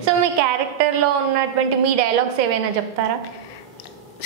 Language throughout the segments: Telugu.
సో మీ క్యారెక్టర్లో ఉన్నటువంటి మీ డైలాగ్స్ ఏవైనా చెప్తారా?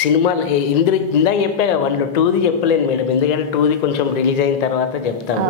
సినిమాలు ఇందాక చెప్పా 1 2ది చెప్పలేను మేడం, ఎందుకంటే 2ది కొంచెం రిలీజ్ అయిన తర్వాత చెప్తాను.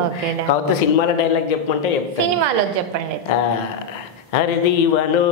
కాకపోతే సినిమాల డైలాగ్ చెప్పమంటే చెప్తాను. సినిమాలో చెప్పండి. అరే దీవాను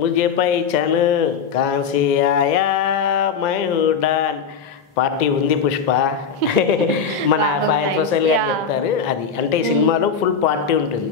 ముझे పైచాన్ కాంసి ఆయా మై హుడాన్ పార్టీ ఉంది పుష్ప మన ఫైర్ సోషల్ గా చెప్తారు. అది అంటే ఈ సినిమాలో ఫుల్ పార్టీ ఉంటుంది.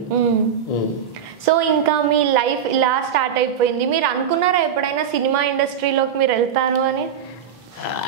సో ఇంకా మీ లైఫ్ ఇలా స్టార్ట్ అయిపోయింది. మీరు అనుకున్నారా ఎప్పుడైనా సినిమా ఇండస్ట్రీలోకి మీరు వెళ్తారు అని?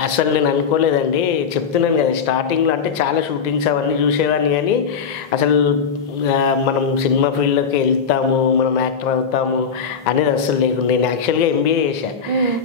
అసలు నేను అనుకోలేదండి. చెప్తున్నాను కదా, స్టార్టింగ్లో అంటే చాలా షూటింగ్స్ అవన్నీ చూసేవాడిని, కానీ అసలు మనం సినిమా ఫీల్డ్లోకి వెళ్తాము, మనం యాక్టర్ అవుతాము అనేది అసలు లేదు. నేను యాక్చువల్గా ఎంబీఏ చేశాను.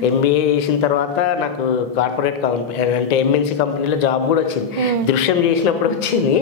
ఎంబీఏ చేసిన తర్వాత నాకు కార్పొరేట్ కంపెనీ అంటే ఎంఎన్సీ కంపెనీలో జాబ్ కూడా వచ్చింది. దృశ్యం చేసినప్పుడు వచ్చింది.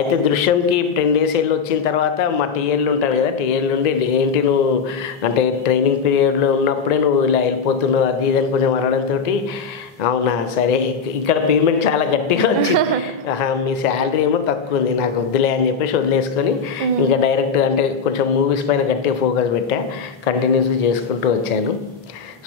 అయితే దృశ్యంకి 10 days వెళ్ళి వచ్చిన తర్వాత మా టీఎల్ ఉంటారు కదా, టీఎల్ నుండి ఏంటి నువ్వు అంటే ట్రైనింగ్ పీరియడ్లో ఉన్నప్పుడే నువ్వు ఇలా వెళ్ళిపోతున్నావు అది ఇది అని కొంచెం అనడంతో, అవునా సరే ఇక్కడ పేమెంట్ చాలా గట్టిగా వచ్చింది, మీ శాలరీ ఏమో తక్కువ ఉంది, నాకు వద్దులే అని చెప్పేసి వదిలేసుకొని ఇంకా డైరెక్ట్ అంటే కొంచెం మూవీస్ పైన గట్టిగా ఫోకస్ పెట్టా, కంటిన్యూస్గా చేసుకుంటూ వచ్చాను.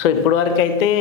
సో ఇప్పటి వరకు అయితే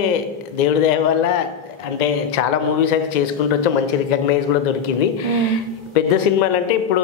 దేవుడి దయ వల్ల అంటే చాలా మూవీస్ అయితే చేసుకుంటూ వచ్చా, మంచి రికగ్నైజ్ కూడా దొరికింది. పెద్ద సినిమాలు అంటే ఇప్పుడు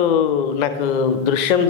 నాకు దృశ్యం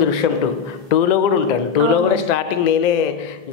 2లో కూడా ఉంటాను. 2లో కూడా స్టార్టింగ్ నేనే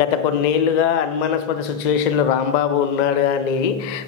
గత కొన్నేళ్ళుగా అనుమానాస్పద సిచ్యువేషన్లో రాంబాబు ఉన్నాడు అని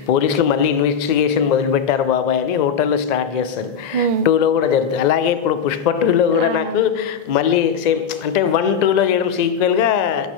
పోలీసులు మళ్ళీ ఇన్వెస్టిగేషన్ మొదలుపెట్టారు బాబాయ్ అని హోటల్లో స్టార్ట్ చేస్తాను. 2లో కూడా జరుగుతుంది. అలాగే ఇప్పుడు పుష్ప 2లో కూడా నాకు మళ్ళీ సేమ్ అంటే 1 2లో చేయడం సీక్వెల్గా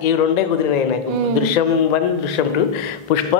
ఈ 2 కుదిరినాయి నాకు. దృశ్యం 1 దృశ్యం 2 పుష్ప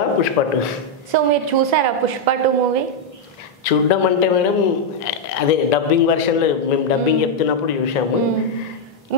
2. సో మీరు చూసారా పుష్ప 2 మూవీ? చూడడం అంటే మేడం అదే డబ్బింగ్ వర్షన్లో మేము డబ్బింగ్ చెప్తున్నప్పుడు చూసాము.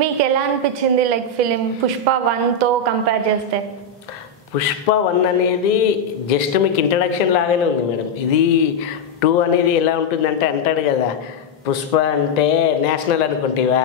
మీకు ఎలా అనిపించింది లైక్ ఫిలిం పుష్ప 1తో కంపేర్ చేస్తే? పుష్ప 1 అనేది జస్ట్ మీకు ఇంట్రడక్షన్ లాగానే ఉంది మేడం. ఇది 2 అనేది ఎలా ఉంటుందంటే అంటాడు కదా, పుష్ప అంటే నేషనల్ అనుకుంటేవా,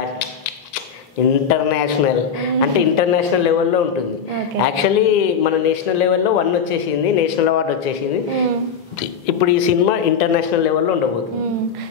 ఇంటర్నేషనల్ అంటే ఇంటర్నేషనల్ లెవెల్లో ఉంటుంది. యాక్చువల్లీ మన నేషనల్ లెవెల్లో 1 వచ్చేసింది, నేషనల్ అవార్డు వచ్చేసింది. ఇప్పుడు ఈ సినిమా ఇంటర్నేషనల్ లెవెల్లో ఉండబోతుంది.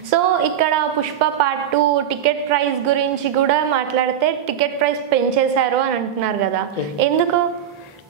సో ఇక్కడ పుష్ప పార్ట్ 2 టికెట్ ప్రైస్ గురించి కూడా మాట్లాడితే టికెట్ ప్రైస్ పెంచేశారు అని అంటున్నారు కదా, ఎందుకు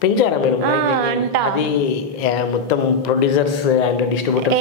పెంచారా మేడం? అది మొత్తం ప్రొడ్యూసర్స్ అండ్ డిస్ట్రిబ్యూటర్స్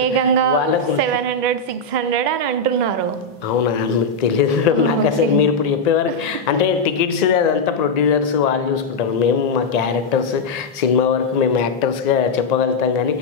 వాళ్ళకు 700 600 అని అంటున్నారు. అవునా, మీకు తెలియదు. నాకు అసలు మీరు ఇప్పుడు చెప్పేవారు అంటే టికెట్స్ అదంతా ప్రొడ్యూసర్స్ వాళ్ళు చూసుకుంటారు. మేము మా క్యారెక్టర్స్ సినిమా వరకు మేము యాక్టర్స్గా చెప్పగలుగుతాం, కానీ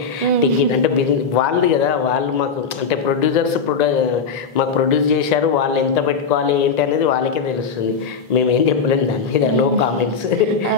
టికెట్ అంటే వాళ్ళు కదా, వాళ్ళు మాకు అంటే ప్రొడ్యూసర్స్ మాకు ప్రొడ్యూస్ చేశారు, వాళ్ళు ఎంత పెట్టుకోవాలి ఏంటి అనేది వాళ్ళకే తెలుస్తుంది. మేమేం చెప్పలేము దాని మీద, నో కామెంట్స్.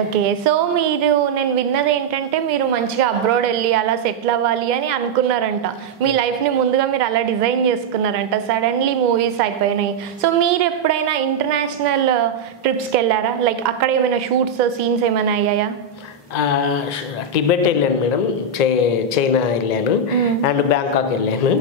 ఓకే, సో మీరు నేను విన్నది ఏంటంటే మీరు మంచిగా అబ్రాడ్ వెళ్ళి అలా సెటిల్ అవ్వాలి అని అనుకున్నారంట. మీ లైఫ్ని ముందుగా మీరు అలా డిజైన్ చేసుకున్నారంట. సడన్లీ మూవీస్ అయిపోయినాయి. సో మీరు ఎప్పుడైనా ఇంటర్నేషనల్ ట్రిప్స్కి వెళ్ళారా? లైక్ అక్కడ ఏమైనా షూట్స్ సీన్స్ ఏమైనా అయ్యాయా? టిబెట్ వెళ్ళాను మేడం, చైనా వెళ్ళాను అండ్ బ్యాంకాక్ వెళ్ళాను.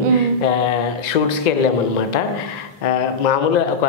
షూట్స్కి వెళ్ళామన్నమాట. మామూలుగా ఒక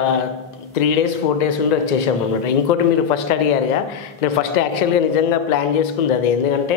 3 days 4 days ఉండి వచ్చేసాం అనమాట. ఇంకోటి మీరు ఫస్ట్ అడిగారుగా, నేను ఫస్ట్ యాక్చువల్గా నిజంగా ప్లాన్ చేసుకుంది అది. ఎందుకంటే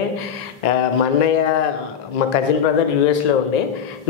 మా అన్నయ్య మా కజిన్ బ్రదర్ యూఎస్లో ఉండే,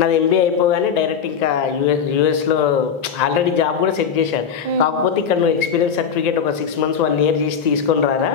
నాది ఎంబీఏ అయిపోగానే డైరెక్ట్ ఇంకా యూఎస్లో ఆల్రెడీ జాబ్ కూడా సెట్ చేశాడు. కాకపోతే ఇక్కడ నువ్వు ఎక్స్పీరియన్స్ సర్టిఫికేట్ ఒక 6 months 1 year చేసి తీసుకొని రారా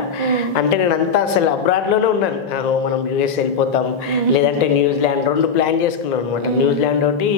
అంటే నేను అంతా అసలు అబ్రాడ్లోనే ఉన్నాను. మనం యూఎస్ వెళ్ళిపోతాం లేదంటే న్యూజిలాండ్ 2 ప్లాన్ చేసుకున్నాం అనమాట. న్యూజిలాండ్ ఒకటి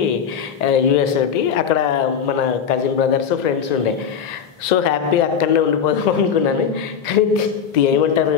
యూఎస్ ఒకటి. అక్కడ మన కజిన్ బ్రదర్స్ ఫ్రెండ్స్ ఉండే. సో హ్యాపీ అక్కడనే ఉండిపోదాం అనుకున్నాను, కానీ ఏమంటారు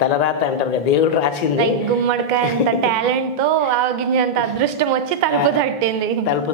తలరాత అంటారు కదా, దేవుడు రాసింది. గుమ్మడికాయ అంత టాలెంట్తో ఆగించేంత అదృష్టం వచ్చి తలుపు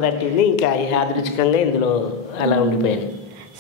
తట్టింది. ఇంకా యాదృచ్ఛికంగా ఇందులో అలా ఉండిపోయాను.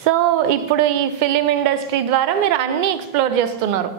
సో ఇప్పుడు ఈ ఫిలిం ఇండస్ట్రీ ద్వారా మీరు అన్ని ఎక్స్ప్లోర్ చేస్తున్నారు.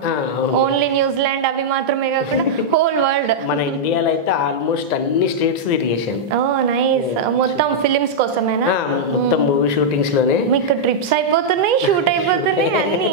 ఓన్లీ న్యూజిలాండ్ అవి మాత్రమే కాకుండా హోల్ వరల్డ్. మన ఇండియాలో అయితే ఆల్మోస్ట్ అన్ని స్టేట్స్ తిరిగేసాను. ఓ నైస్. మొత్తం ఫిలిమ్స్ కోసమేనా? మొత్తం మూవీ షూటింగ్స్ లోనే మీకు ట్రిప్స్ అయిపోతున్నాయి, షూట్ అయిపోతున్నాయి అన్ని.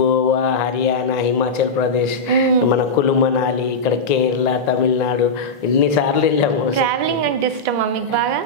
గోవా, హర్యానా, హిమాచల్ ప్రదేశ్, మన కులు మనాలి, ఇక్కడ కేరళ, తమిళనాడు ఎన్నిసార్లు వెళ్ళాము. ట్రావెలింగ్ అంటే ఇష్టమా మీకు బాగా?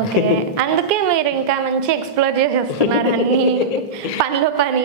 ఓకే, అందుకే మీరు ఇంకా మంచి ఎక్స్ప్లోర్ చేసి చేసేస్తున్నారు అన్ని పనిలో పని.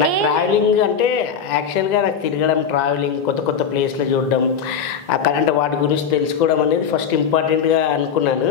నాకు ట్రావెలింగ్ అంటే యాక్చువల్గా నాకు తిరగడం, ట్రావెలింగ్, కొత్త కొత్త ప్లేస్లు చూడడం, అక్కడ అంటే వాటి గురించి తెలుసుకోవడం అనేది ఫస్ట్ ఇంపార్టెంట్గా అనుకున్నాను.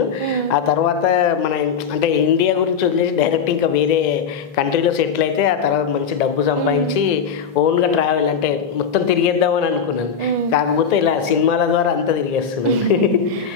ఆ తర్వాత మన అంటే ఇండియా గురించి వదిలేసి డైరెక్ట్ ఇంకా వేరే కంట్రీలో సెటిల్ అయితే ఆ తర్వాత మంచి డబ్బు సంపాదించి ఓన్గా ట్రావెల్ అంటే మొత్తం తిరిగేద్దామని అనుకున్నాను. కాకపోతే ఇలా సినిమాల ద్వారా అంతా తిరిగేస్తున్నాను.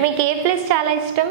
మీకు ఏ ప్లేస్ చాలా ఇష్టం?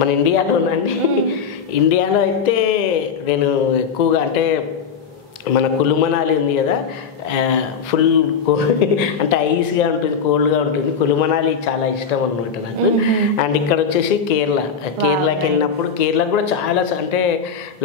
మన ఇండియాలోనండి, ఇండియాలో అయితే నేను ఎక్కువగా అంటే మన కులు మనాలి ఉంది కదా, ఫుల్ అంటే ఐస్గా ఉంటుంది, కోల్డ్గా ఉంటుంది. కులు మనాలి చాలా ఇష్టం అనమాట నాకు. అండ్ ఇక్కడ వచ్చేసి కేరళకి వెళ్ళినప్పుడు కేరళ కూడా చాలా అంటే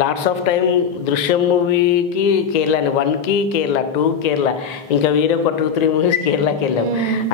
లాట్స్ ఆఫ్ టైం దృశ్యం మూవీకి కేరళని 1కి కేరళ, 2 కేరళ, ఇంకా వేరే ఒక 2-3 మూవీస్ కేరళకి వెళ్ళాం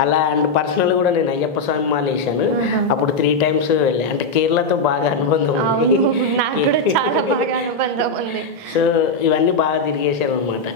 అలా. అండ్ పర్సనల్ కూడా నేను అయ్యప్ప స్వామి మాల వేసాను, అప్పుడు 3 times వెళ్ళాను. అంటే కేరళతో బాగా అనుబంధం ఉంది, నాకు కూడా చాలా బాగా అనుబంధం ఉంది. సో ఇవన్నీ బాగా తిరిగేసాను అనమాట.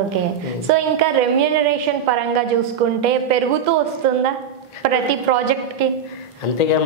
ఓకే, సో ఇంకా రెమ్యూనరేషన్ పరంగా చూసుకుంటే పెరుగుతూ వస్తుందా ప్రతి ప్రాజెక్ట్కి? అంతేగా,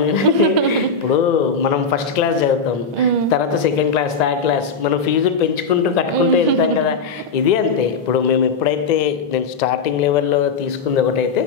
ఇప్పుడు మనం ఫస్ట్ క్లాస్ చదువుతాం, తర్వాత సెకండ్ క్లాస్, థర్డ్ క్లాస్, మనం ఫీజులు పెంచుకుంటూ కట్టుకుంటూ వెళ్తాం కదా. ఇది అంతే. ఇప్పుడు మేము ఎప్పుడైతే నేను స్టార్టింగ్ లెవెల్లో తీసుకుంది ఒకటైతే,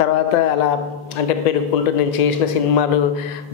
తర్వాత అలా అంటే పెరుగుకుంటూ నేను చేసిన సినిమాలు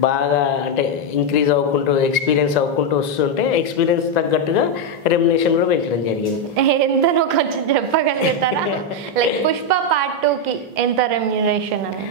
బాగా అంటే ఇంక్రీజ్ అవ్వుకుంటూ ఎక్స్పీరియన్స్ అవ్వుకుంటూ వస్తుంటే ఎక్స్పీరియన్స్ తగ్గట్టుగా రెమ్యునరేషన్ కూడా పెంచడం జరిగింది. ఎంతనో కొంచెం చెప్పగలుగుతారా? లైక్ పుష్ప పార్ట్ 2కి ఎంత రెమ్యునరేషన్ అని?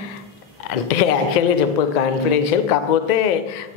అంటే యాక్చువల్గా చెప్పదు, కాన్ఫిడెన్షియల్. కాకపోతే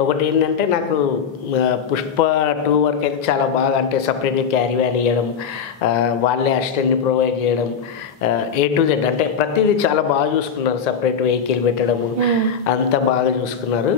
ఒకటి ఏంటంటే నాకు పుష్ప 2 వరకు అయితే చాలా బాగా అంటే సపరేట్గా క్యారీ వ్యాన్ ఇవ్వడం, వాళ్ళే అసిస్టెంట్ని ప్రొవైడ్ చేయడం, A to Z అంటే ప్రతిదీ చాలా బాగా చూసుకున్నారు. సపరేట్ వెహికల్ పెట్టడము అంతా బాగా చూసుకున్నారు.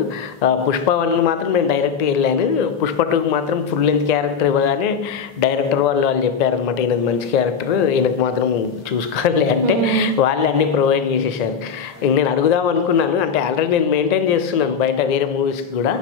పుష్ప 1కి మాత్రం నేను డైరెక్ట్గా వెళ్ళాను. పుష్ప 2కి మాత్రం ఫుల్ లెంత్ క్యారెక్టర్ ఇవ్వగానే డైరెక్టర్ వాళ్ళు చెప్పారనమాట, ఈయనది మంచి క్యారెక్టర్, ఈయనకు మాత్రం చూసుకోవాలి అంటే వాళ్ళే అన్నీ ప్రొవైడ్ చేసేసారు. నేను అడుగుదాం అనుకున్నాను, అంటే ఆల్రెడీ నేను మెయింటైన్ చేస్తున్నాను బయట వేరే మూవీస్కి కూడా.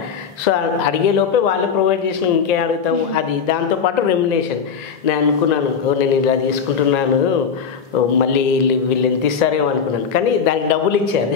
సో అడిగే లోపే వాళ్ళే ప్రొవైడ్ చేసిన, ఇంకేం అడుగుతాము. అది దాంతోపాటు రెమ్యునరేషన్ నేను అనుకున్నాను, నేను ఇలా తీసుకుంటున్నాను, మళ్ళీ వీళ్ళు ఎంత ఇస్తారేమో అనుకున్నాను, కానీ దానికి డబ్బులు ఇచ్చారు.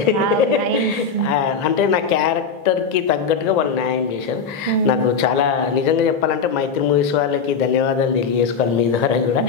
అంటే నా క్యారెక్టర్కి తగ్గట్టుగా వాళ్ళు న్యాయం చేశారు. నాకు చాలా నిజంగా చెప్పాలంటే మైత్రి మూవీస్ వాళ్ళకి ధన్యవాదాలు తెలియజేసుకోవాలి మీ ద్వారా కూడా.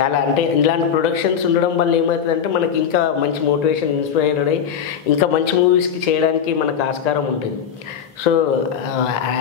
చాలా అంటే ఇలాంటి ప్రొడక్షన్స్ ఉండడం వల్ల ఏమవుతుందంటే మనకి ఇంకా మంచి మోటివేషన్, ఇన్స్పైర్ అయ్యి ఇంకా మంచి మూవీస్కి చేయడానికి మనకు ఆస్కారం ఉంటుంది. సో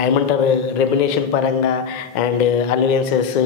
ఏమంటారు, రెమ్యునేషన్ పరంగా అండ్ అలవెన్సెస్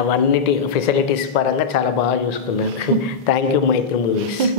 అవన్నిటి ఫెసిలిటీస్ పరంగా చాలా బాగా చూసుకున్నారు. Thank you Mythri movies.